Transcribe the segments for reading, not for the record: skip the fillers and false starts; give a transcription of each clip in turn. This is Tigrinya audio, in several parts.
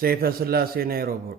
سيف سلاسي نيروبو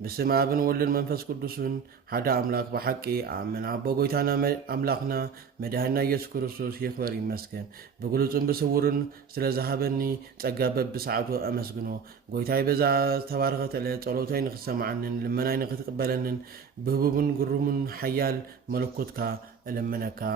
بسم ابن ولد منفس قدسون حدا املاك بحقي امن ابو غويتانا املاكنا مدهنا يسوع كريستوس يخبر يمسكن بغلوصن بسورن سلا ذهبني صغابب بساعته امسغنو غويتاي بዛ تباركت له ጸሎታይ ንخسمعنن لمناي نختقبلنن بهبون غرمن حيال ملكوتكا لمنكا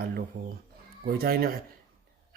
አለሁ غويتاي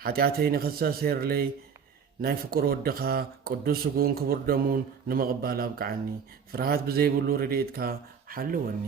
ኃጢአተይ ንخسسር لي ናይ ፍቅር ወድኻ ቅዱስ ስጉን ክቡር ደሙን ንመቕባል አብቃዓኒ ፍርሃት ብዘይብሉ ረድኤትካ ሓልወኒ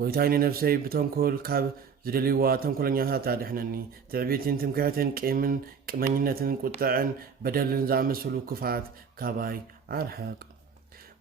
ጎይታይኒ ነፍሰይ ብተንኮል ካብ ዝደልይዋ ተንኮለኛታት አድሕነኒ ትዕቢትን ትምክሕትን ቄምን ቅመኝነትን ቁጥዕን በደልን ዝኣመሰሉ ክፋት ካባይ አርሐቅ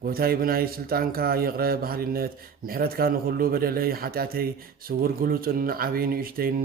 ጎይታይ ብናይ ስልጣንካ የቕረ ባህልነት ምሕረትካ ንኹሉ በደለይ ኃጢአተይ ስውር ግሉጽን ዓብይን ንእሽተይን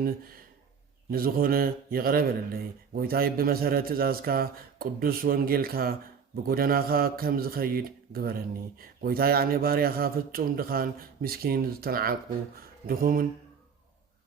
نزخونه يقرب للي ويتاي بمسارة تزازكا قدوس وانجيلكا بقودناخا كم زخيد قبرني ويتاي عني باريخا فتون دخان مسكين تنعاقو دخومن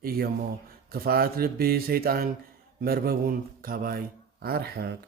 إيامو كفاءات لبي سيطان مرببون كاباي عرحق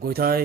ويتاي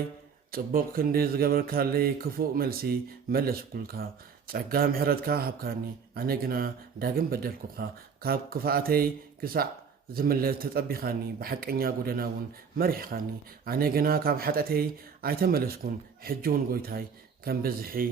تبوك كندز قبركا لي كفوء ملسي ملس كلكا ጸጋ ምሕረትካ ሃብካኒ ኣነ ግና ዳግም በደልኩኻ ካብ ክፋኣተይ ክሳዕ ዝምለስ ተጸቢኻኒ ብሐቀኛ ጎደናውን መሪሕኻኒ ኣነ ግና ካብ ሓጢአተይ ኣይተመለስኩን ሕጂውን ጎይታይ ከም ብዝሒ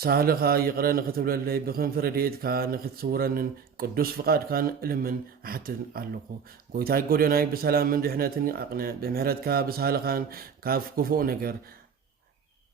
ሳልኻ ይቕረ ንኽትብለለይ ብክንፊ ረድኤትካ ንኽትስውረንን ቅዱስ ፍቓድካን እልምን ኣሕትን ኣለኹ ጎይታይ ጎደናይ ብሰላምን ድሕነትን ኣቕንዕ ብምሕረትካ ብሳልኻን ካብ ክፉእ ነገር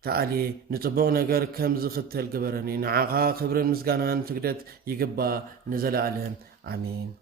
تعالي نصبغ نجار كم زختل جبرني نعاقا خبر مسجانان سجدت يجبا نزل عليهم آمين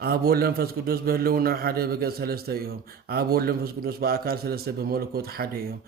أبو لنفس قدوس بهلونا حدا بقى ثلاثة يوم أبو لنفس قدوس بأكال ثلاثة بملكوت حدا يوم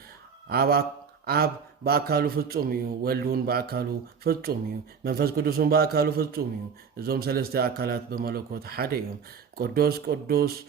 أب بأكالو فتوميو ولون بأكالو فتوميو منفس قدوسون بأكالو فتوميو زوم ثلاثة أكالات بملكوت حدا يوم قدوس قدوس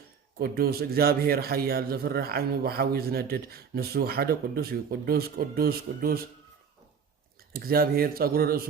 እግዚአብሔር ኃያል ዘፍርህ አይኑ በሐዊ ዝነድድ ንሱ ሓደ ቅዱስ እዩ ቅዱስ እግዚአብሔር ጸጉር ርእሱ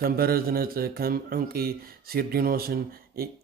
ከም በረድ ዝነጽእ ከም ዕንቂ ሲርዲኖስን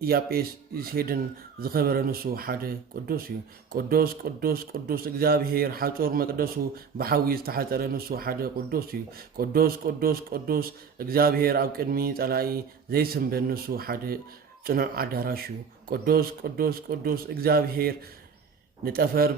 ኢያጴስ ይሴድን ዝኸበረ ንሱ ሓደ ቅዱስ እዩ ቅዱስ እግዚአብሔር ሐጾር መቅደሱ በሐዊ ዝተሐጸረ ንሱ ሓደ ቅዱስ እዩ ቅዱስ እግዚአብሔር ኣብ ቅድሚ ጸላኢ ዘይስንብር ንሱ ሓደ ጽኑዕ አዳራሹ ቅዱስ እግዚአብሔር ንጠፈር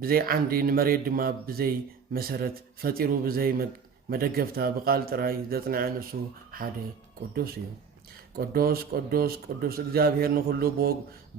ብዘይ ዓንዲ ንመሬት ድማ ብዘይ መሰረት ፈጢሩ ብዘይ መደገፍታ ብቃል ጥራይ ዘጽንዐ ንሱ ሓደ ቅዱስ እዩ ቅዱስ እግዚአብሔር ንኹሉ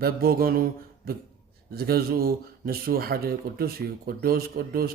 በቦገኑ ዝገዝኡ ንሱ ሓደ ቅዱስ እዩ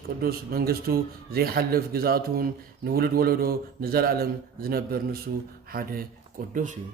ቅዱስ መንግስቱ ዘይሐልፍ ግዛቱን ንውልድ ወለዶ ንዘላለም ዝነብር ንሱ ሓደ ቅዱስ እዩ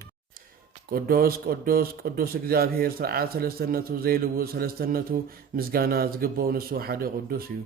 ቅዱስ እግዚአብሔር ስርዓት ሰለስተነቱ ዘይልውጥ ሰለስተነቱ ምስጋና ዝግበኦ ንሱ ሓደ ቅዱስ እዩ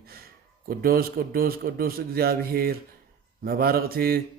ቅዱስ እግዚአብሔር መባረቕቲ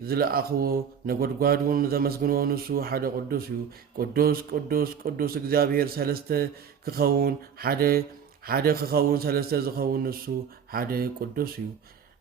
ዝለኣኽዎ ነጎድጓዱን ዘመስግንዎ ንሱ ሓደ ቅዱስ እዩ ቅዱስ እግዚአብሔር ሰለስተ ክኸውን ሓደ ክኸውን ሰለስተ ዝኸውን ንሱ ሓደ ቅዱስ እዩ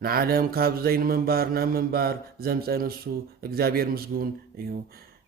ንዓለም ካብ ዘይንምንባር ናብ ምንባር ዘምፀ ንሱ እግዚአብሔር ምስጉን እዩ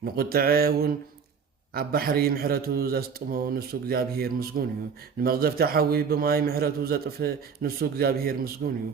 ንቁጥዕውን ኣብ ባሕሪ ምሕረቱ ዘስጥሞ ንሱ እግዚአብሔር ምስጉን እዩ ንመቕዘፍቲ ሓዊ ብማይ ምሕረቱ ዘጥፍእ ንሱ እግዚአብሔር ምስጉን እዩ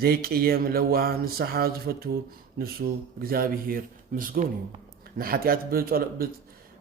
ዘይቅየም ለዋህ ንስሓ ዝፈቱ ንሱ እግዚአብሔር ምስጉን እዩ ንሓጢአት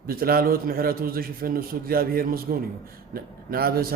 ብጽላሎት ምሕረቱ ዝሽፍን ንሱ እግዚአብሔር ምስጉን እዩ ንኣበሳ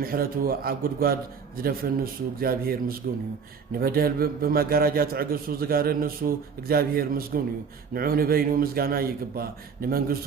ምሕረቱ ኣብ ጉድጓድ ዝደፍን ንሱ እግዚአብሔር ምስጉን እዩ ንበደል ብመጋረጃ ትዕግሱ ዝጋርድ ንሱ እግዚአብሔር ምስጉን እዩ ንዑ ንበይኑ ምስጋና ይግባእ ንመንግስቱ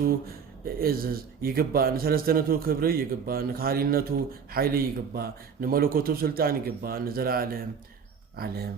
እዝዝ ይግባእ ንሰለስተነቱ ክብሪ ይግባእ ንካህሊነቱ ሓይሊ ይግባእ ንመለኮቱ ስልጣን ይግባእ ንዘላለም ዓለም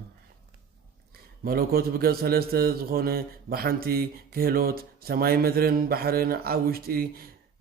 መለኮት ብገጽ ሰለስተ ዝኾነ ብሓንቲ ክህሎት ሰማይ ምድርን ባሕርን ኣብ ውሽጢ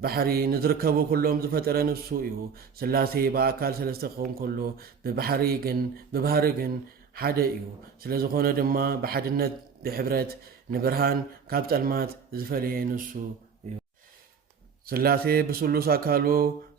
ባሕሪ ንዝርከቡ ኩሎም ዝፈጠረ ንሱ እዩ ስላሴ በኣካል ሰለስተ ክኸውን ከሎ ብባህሪ ግን ሓደ እዩ ስለ ዝኾነ ድማ ብሓድነት ብሕብረት ንብርሃን ካብ ጸልማት ዝፈልየ ንሱ እዩ ስላሴ ብስሉስ አካሉ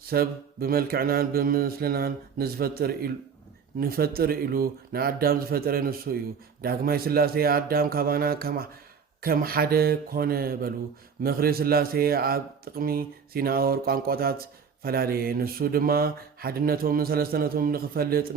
ሰብ ብመልክዕናን ብምስልናን ንፈጥር ኢሉ ንአዳም ዝፈጠረ ንሱ እዩ ዳግማይ ስላሴ አዳም ካባና ከም ሓደ ኮነ በሉ ምኽሪ ስላሴ ኣብ ጥቕሚ ሲናወር ቋንቋታት ፈላለየ ንሱ ድማ ሓድነቶምን ሰለስተነቶም ንኽፈልጥ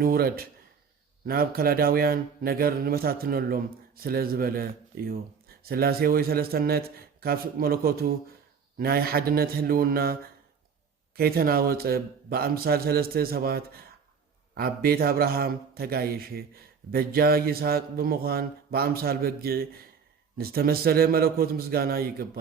ንውረድ ናብ ከላዳውያን ነገር ንመታትነሎም ስለ ዝበለ እዩ። ስላሴ ወይ ሰለስተነት ካብ መለኮቱ ናይ ሓድነት ህልውና ከይተናወፀ ብኣምሳል ሰለስተ ሰባት ኣብ ቤት አብርሃም ተጋየሸ። በጃ ይስሐቅ ብምዃን ብኣምሳል በጊዕ ንዝተመሰለ መለኮት ምስጋና ይግባ።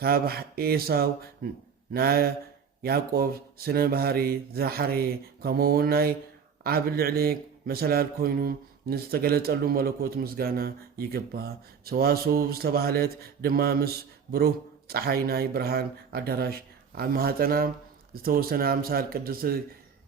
ካብ ኤሳው ናይ ያዕቆብ ስነ ባህሪ ዝሓረየ ከምኡውን ናይ ኣብ ልዕሊ መሰላል ኮይኑ ንዝተገለጸሉ መለኮት ምስጋና ይግባ። ሰዋስው ዝተባህለት ድማ ምስ ብሩህ ፀሓይ ናይ ብርሃን ኣዳራሽ ኣብ ማህፀና ዝተወሰነ ኣምሳል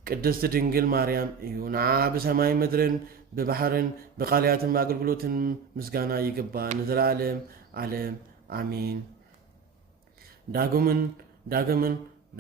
ቅድስቲ ድንግል ማርያም እዩ። ንዓ ብሰማይ ምድርን ብባሕርን ብቃልያትን ብኣገልግሎትን ምስጋና ይግባ ንዘለዓለም ዓለም ኣሚን።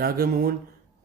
ዳግም እውን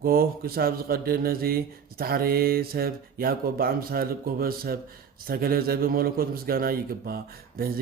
ጎህ ክሳብ ዝቐድር ነዚ ዝተሓረየ ሰብ ያዕቆብ ብኣምሳል ጎበዝ ሰብ ዝተገለጸ ብመለኮት ምስጋና ይግባ። በዚ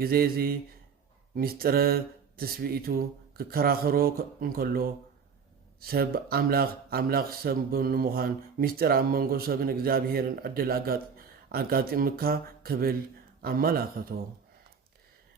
ግዜ እዚ ምስጢረ ትስብኢቱ ክከራኸሮ እንከሎ ሰብ ኣምላኽ ሰብ ብምዃን ምስጢር ኣብ መንጎ ሰብን እግዚኣብሔርን ዕድል ኣጋጢምካ ክብል ኣመላኸቶ።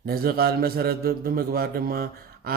ነዚ ቃል መሰረት ብምግባር ድማ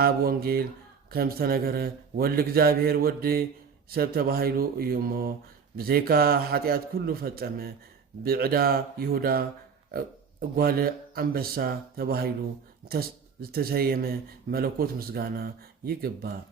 ኣብ ወንጌል ከም ዝተነገረ ወልዲ እግዚኣብሔር ወዲ ሰብ ተባሂሉ እዩ እሞ ብዘይካ ሓጢኣት ኩሉ ፈጸመ። ብዕዳ ይሁዳ እጓለ ኣንበሳ ተባሂሉ ዝተሰየመ መለኮት ምስጋና ይግባእ።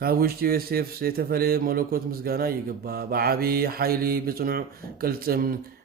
ካብ ውሽጢ ዮሴፍ ዝተፈለየ መለኮት ምስጋና ይግባእ። ብዓብይ ሓይሊ ብጽኑዕ ቅልጽም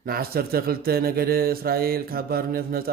ን12 ነገደ እስራኤል ካብ ባርነት ነፃ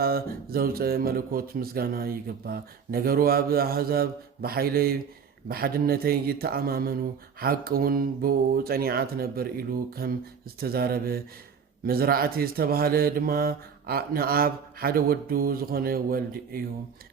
ዘውፅእ መለኮት ምስጋና ይግባእ። ነገሩ ኣብ ኣሕዛብ ብሓይለይ ብሓድነተይ ይተኣማመኑ ሓቂ እውን ብኡ ጸኒዓ ትነብር ኢሉ ከም ዝተዛረበ መዝራዕቲ ዝተባሃለ ድማ ንኣብ ሓደ ወዱ ዝኾነ ወልድ እዩ።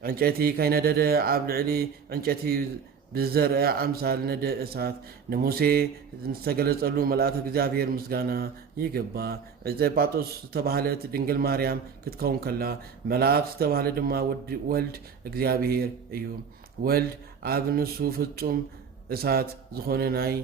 ዕንጨይቲ ከይነደደ ኣብ ልዕሊ ዕንጨይቲ ብዘርአ ኣምሳል ነደ እሳት ንሙሴ ዝተገለጸሉ መልአክ እግዚኣብሔር ምስጋና ይግባእ። ዕፀ ጳጦስ ዝተባሃለት ድንግል ማርያም ክትከውን ከላ መልአክ ዝተባሃለ ድማ ወልድ እግዚኣብሔር እዩ። ወልድ ኣብ ንሱ ፍጹም እሳት ዝኾነ ናይ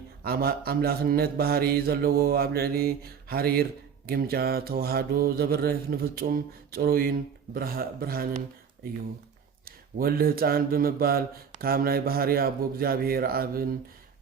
ኣምላኽነት ባህሪ ዘለዎ ኣብ ልዕሊ ሓሪር ግምጃ ተዋህዶ ዘብርህ ንፍጹም ጽሩይን ብርሃንን እዩ። ወልዲ ህፃን ብምባል ካብ ናይ ባህሪ ኣቦ እግዚኣብሔር ኣብን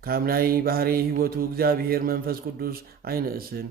ካብ ናይ ባህሪ ህይወቱ እግዚኣብሔር መንፈስ ቅዱስ ኣይንእስን።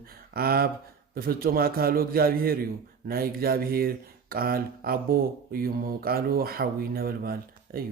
ኣብ ብፍጹም ኣካሉ እግዚኣብሔር እዩ። ናይ እግዚኣብሔር ቃል ኣቦ እዩ እሞ ቃሉ ሓዊ ነበልባል እዩ።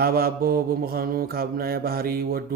ኣብ ኣቦ ብምዃኑ ካብ ናይ ባህሪ ወዱ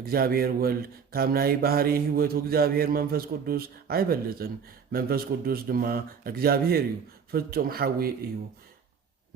እግዚኣብሔር ወልድ ካብ ናይ ባህሪ ህይወቱ እግዚኣብሔር መንፈስ ቅዱስ ኣይበልፅን። መንፈስ ቅዱስ ድማ እግዚኣብሔር እዩ፣ ፍጹም ሓዊ እዩ።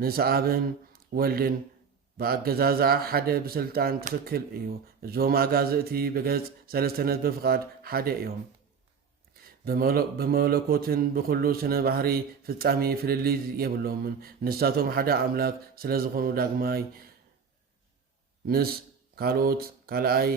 ምስ ኣብን ወልድን ብኣገዛዝኣ ሓደ ብስልጣን ትክክል እዩ። እዞም ኣጋዝእቲ ብገጽ ሰለስተነት ብፍቓድ ሓደ እዮም። ብመለኮትን ብኩሉ ስነ ባህሪ ፍጻሜ ፍልሊ የብሎምን። ንሳቶም ሓደ ኣምላክ ስለ ዝኾኑ ዳግማይ ምስ ካልኦት ካልኣይ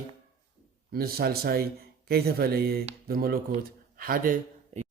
ምስ ሳልሳይ ከይተፈለየ ብመለኮት ሓደ እዩ።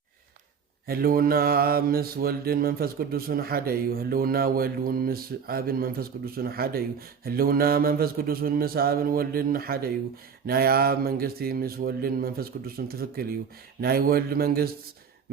ህልውና ኣብ ምስ ወልድን መንፈስ ቅዱስን ሓደ እዩ። ህልውና ወልድን ምስ ኣብን መንፈስ ቅዱስን ሓደ እዩ። ህልውና መንፈስ ቅዱስን ምስ ኣብን ወልድን ሓደ እዩ። ናይ ኣብ መንግስቲ ምስ ወልድን መንፈስ ቅዱስን ትክክል እዩ። ናይ ወልድ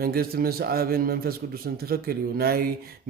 መንግስት ምስ ኣብን መንፈስ ቅዱስን ትክክል እዩ። ናይ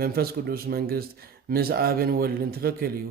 መንፈስ ቅዱስ መንግስት ምስ ኣብን ወልድን ትክክል እዩ።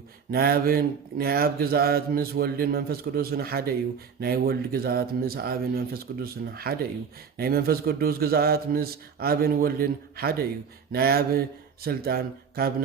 ናይ ኣብ ግዛኣት ምስ ወልድን መንፈስ ቅዱስን ሓደ እዩ። ናይ ወልድ ግዛኣት ምስ ኣብን መንፈስ ቅዱስን ሓደ እዩ። ናይ መንፈስ ቅዱስ ግዛኣት ምስ ኣብን ወልድን ሓደ እዩ። ናይ ኣብ ስልጣን ካብ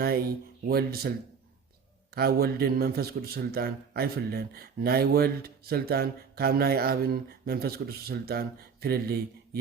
ወልድን መንፈስ ቅዱስ ስልጣን ኣይፍለን። ናይ ወልድ ስልጣን ካብ ናይ ኣብን መንፈስ ቅዱስ ስልጣን ፍልሊ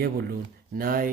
የብሉን። ናይ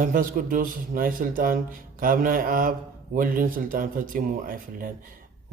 መንፈስ ቅዱስ ናይ ስልጣን ካብ ናይ ኣብ ወልድን ስልጣን ፈጺሙ ኣይፍለን።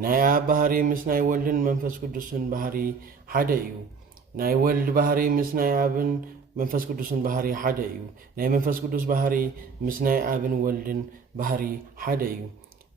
ናይ ኣብ ባህሪ ምስ ናይ ወልድን መንፈስ ቅዱስን ባህሪ ሓደ እዩ። ናይ ወልድ ባህሪ ምስ ናይ ኣብን መንፈስ ቅዱስን ባህሪ ሓደ እዩ። ናይ መንፈስ ቅዱስ ባህሪ ምስ ናይ ኣብን ወልድን ባህሪ ሓደ እዩ።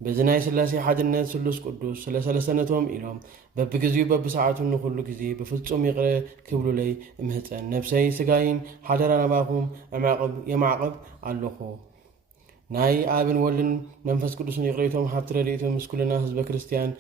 በዚ ናይ ስላሴ ሓድነት ስሉስ ቅዱስ ስለ ሰለስተነቶም ኢሎም በብግዚኡ በብሰዓቱን ንኩሉ ግዜ ብፍጹም ይቕረ ክብሉለይ እምህፀን ነብሰይ ስጋይን ሓደራ ናባኹም የማዕቐብ ኣለኹ። ናይ ኣብን ወልድን መንፈስ ቅዱስን ይቕሬቶም ሃብቲ ረድኤቶም ምስ ኩልና ህዝበ ክርስቲያን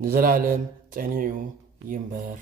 ንዘላለም ጸኒዑ ይንበር።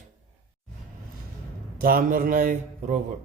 ተኣምርናይ ረቡዕ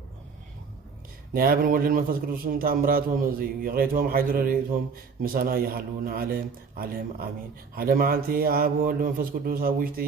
ናይ ኣብን ወልድን መንፈስ ቅዱስን ተኣምራቶም እዚ እዩ። የቕሬቶም ሓይሊ ረድኤቶም ምሳና ይሃሉና ዓለም ዓለም ኣሚን። ሓደ መዓልቲ ኣብ ወልድ መንፈስ ቅዱስ ኣብ ውሽጢ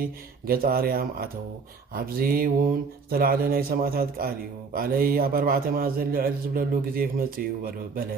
ገጸ ኣርያም ኣተዉ። ኣብዚ እውን ዝተላዕለ ናይ ሰማዕታት ቃል እዩ። ቃለይ ኣብ 4 መኣዝን ልዕል ዝብለሉ ግዜ ክመጽእ እዩ በለ።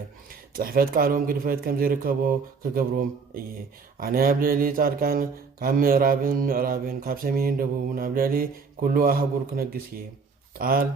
ጽሕፈት ቃሎም ግድፈት ከም ዘይርከቦ ክገብሮም እየ። ኣነ ኣብ ልዕሊ ጻድቃን ካብ ምዕራብን ካብ ሰሜንን ደቡብን ኣብ ልዕሊ ኩሉ ኣህጉር ክነግስ እየ። ቃል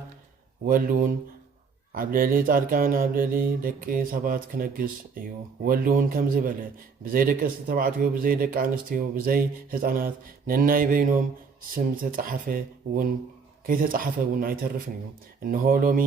ወልድ እውን ኣብ ልዕሊ ጻድቃን ኣብ ልዕሊ ደቂ ሰባት ክነግስ እዩ። ወልድ እውን ከም ዝበለ ብዘይ ደቂ ተባዕትዮ ብዘይ ደቂ ኣንስትዮ ብዘይ ህፃናት ነናይ በይኖም ስም ከይተጻሓፈ እውን ኣይተርፍን እዩ። እንሆ ሎሚ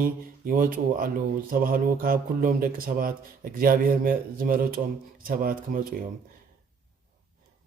ይወፁ ኣለዉ ዝተባህሉ ካብ ኩሎም ደቂ ሰባት እግዚኣብሔር ዝመረፆም ሰባት ክመፁ እዮም።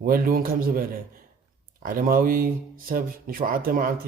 ወልድ እውን ከም ዝበለ ዓለማዊ ሰብ ን7 መዓልቲ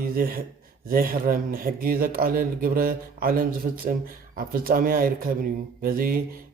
ዘይሕረም ንሕጊ ዘቃልል ግብረ ዓለም ዝፍጽም ኣብ ፍጻሜ ኣይርከብን እዩ። በዚ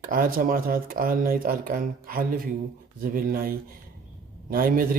ቃል ሰማዕታት ቃል ናይ ጻድቃን ክሓልፍ እዩ ዝብል ናይ ምድሪ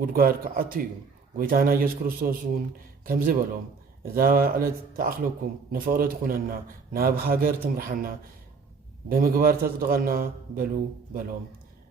ጉድጓድ ክኣቱ እዩ። ጎይታና ኢየሱስ ክርስቶስ እውን ከም ዝበሎም እዛ ዕለት ተኣኽለኩም ንፍቕሪ ትኩነና ናብ ሃገር ትምርሓና ብምግባር ተጽድቐና በሎም።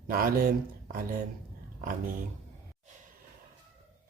ንዓለም ዓለም ኣሚን።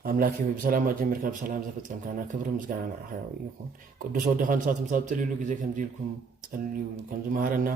ኣምላክ ሆይ ብሰላም ጀሚርካ ብሰላም ዘፈጸምካና ክብሪ ምስጋና ንዓኻ ይኹን። ቅዱስ ወድኻ ንሳቶም ሳብ ጽልሉ ግዜ ከምዚ ኢልኩም ጸልዩ ከምዚ መሃረና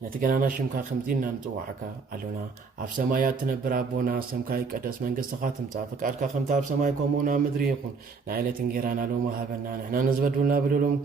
ነቲ ገናና ሽምካ ከምዚ ኢልና ንጽዋዓካ ኣሎና። ኣብ ሰማያት ትነብር ኣቦና ስምካ ይቀደስ፣ መንግስትኻ ትምጻእ፣ ፈቃድካ ከምቲ ኣብ ሰማይ ከምኡውን ኣብ ምድሪ ይኹን። ንዓይለት እንጀራና ሎሚ ሃበና፣ ንሕና ንዝበድሉና በደሎም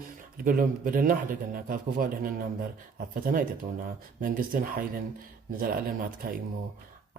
በደልና ሓደገልና፣ ካብ ክፉ ኣድሕነና እምበር ኣብ ፈተና ኣይተእተውና። መንግስትን ሓይልን ንዘለኣለም ናትካ እሞ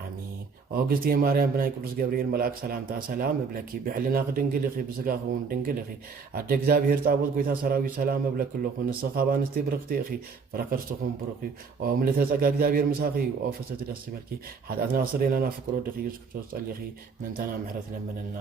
ኣሚን። ኦግስቲ ማርያም ብናይ ቅዱስ ገብርኤል መልአክ ሰላምታ ሰላም እብለኪ፣ ብሕልናኺ ድንግል ኢኺ፣ ብስጋኺ እውን ድንግል ኢኺ። ኣደ እግዚኣብሔር ጻቦት ጎይታ ሰራዊት ሰላም እብለኪ ኣለኹ። ንስኻ ካብ ኣንስቲ ብርክቲ ኢኺ፣ ፍረ ክርስትኹም ብሩኽ እዩ። ኦ ምልዕተ ጸጋ እግዚኣብሔር ምሳኺ እዩ። ኦ ፍሰቲ ደስ ይበልኪ፣ ሓጢኣትና ክስረየልና ፍቅሮ ወድኺ ኢየሱስ ክርስቶስ ጸሊኺ ምንተና ምሕረት ለምነልና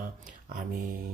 ኣሚን።